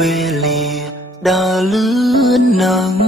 វេលាដើរលឿនណាស់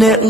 អ្នក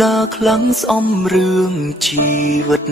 ណាខ្លាំងស្អំរឿងជីវិត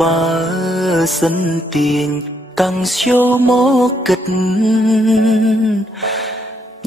បើសិនទាញតាំងស្យោមកគិត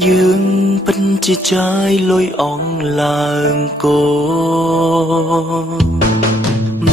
យើងពិនជាចាយលុយអងឡើងគោ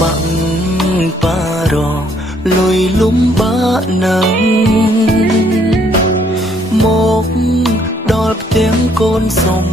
ម៉ាក់ប៉ារលុយលំបាកណាស់មកដល់ផ្ទាំងកូនសុំ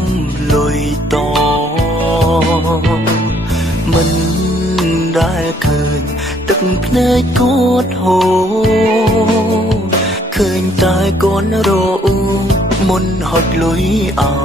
លុយតមិនដែលឃើញទឹកភ្នែកគួតហូរឃើញតែកូនរអ៊ូមុនហត់លុយអើ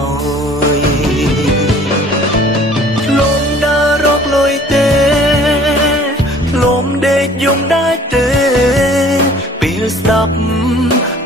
យលំដើររកលុយទេលំដេកយំដែរទេពេលស្ដាប់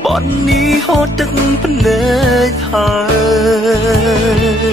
បននេះហូរទឹកភ្នែកហើយ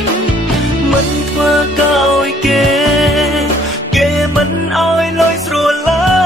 មិនធ្វើក៏ឲ្យគេមិនឲ្យលុយស្រួលឡើ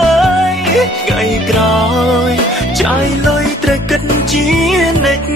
យថ្ងៃក្រោយចាយលុយត្រូវគិតជានិច្ច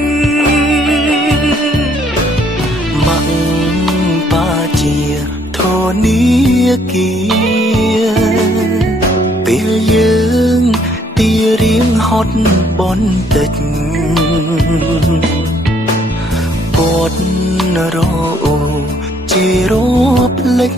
ម៉ាក់ប៉ាជាធនាគារពេលយើងទីរៀងហត់បន្តិចគាត់រអូជារាប់លេច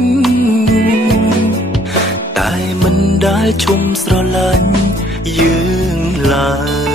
តែមិនដែលជុំស្រឡាញ់យើងឡើយ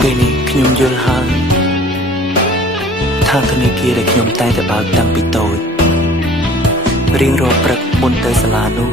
ពេលនេះខ្ញុំយល់ហើយថាធនាគារដែលខ្ញុំតែងតែបើកតាំងពីតូចរៀងរាល់ព្រឹកមុនទៅសាលានោះ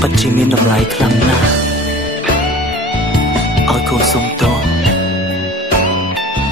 ពិតជាមានតម្លៃខ្លាំងណាស់ឲ្យកូនសុំត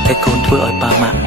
តែកូនធ្វើឲ្យប៉ាម៉ាក់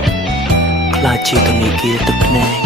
ខ្លាចជាធនាគារទឹកភ្នែក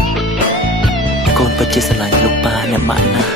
កូនពិតជាស្រឡាញ់លោកប៉ាអ្នកម៉ាក់ណាស់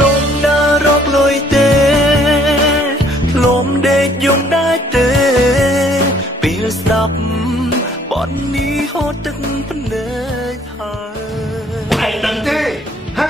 លំដើររកលុយទេលំដេកយំដែរទេពេលស្ដាប់បននេះហូរទឹកភ្នែកហើយឯងដឹងទេហ៎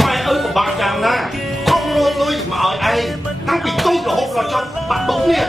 ម៉ែអើយពិបាកយ៉ាងណាគ្រប់លួចលុយមកឲ្យឯងតាំងពីតូចរហូតដល់ចប់បាត់ដុំនេះ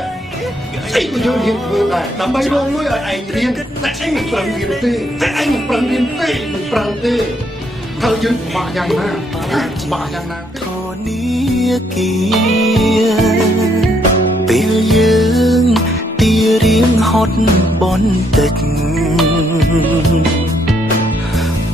ស្អីក៏យើងរៀនធ្វើដែរដើម្បីរកលុយឲ្យឯងរៀនតែឯងមិនប្រឹងរៀនទេមិនប្រឹងទេធ្វើយើងពិបាកយ៉ាងណាពិបាកយ៉ាងណាធនាគារពេលយើងទីរៀងហត់បន្តិច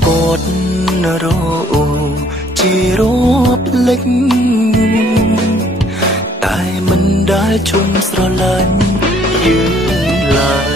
គាត់រអូជារាប់លេចតែមិនដែលជុំស្រឡាញ់យើងឡើយ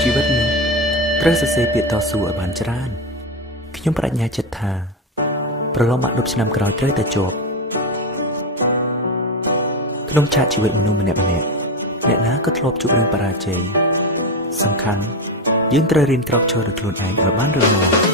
ជីវិតនេះត្រូវសរសេរពាក្យតស៊ូឲ្យបានច្រើនខ្ញុំប្រាជ្ញាចិត្តថាប្រឡងមក10ឆ្នាំក្រោយត្រូវតែជាប់ក្នុងឆាកជីវិតមនុស្សម្នាក់ៗអ្នកណាក៏ធ្លាប់ជួបរឿងបរាជ័យសំខាន់យើងត្រូវរៀនក្រោកឈរដោយខ្លួនឯងឲ្យបានរឹងមាំ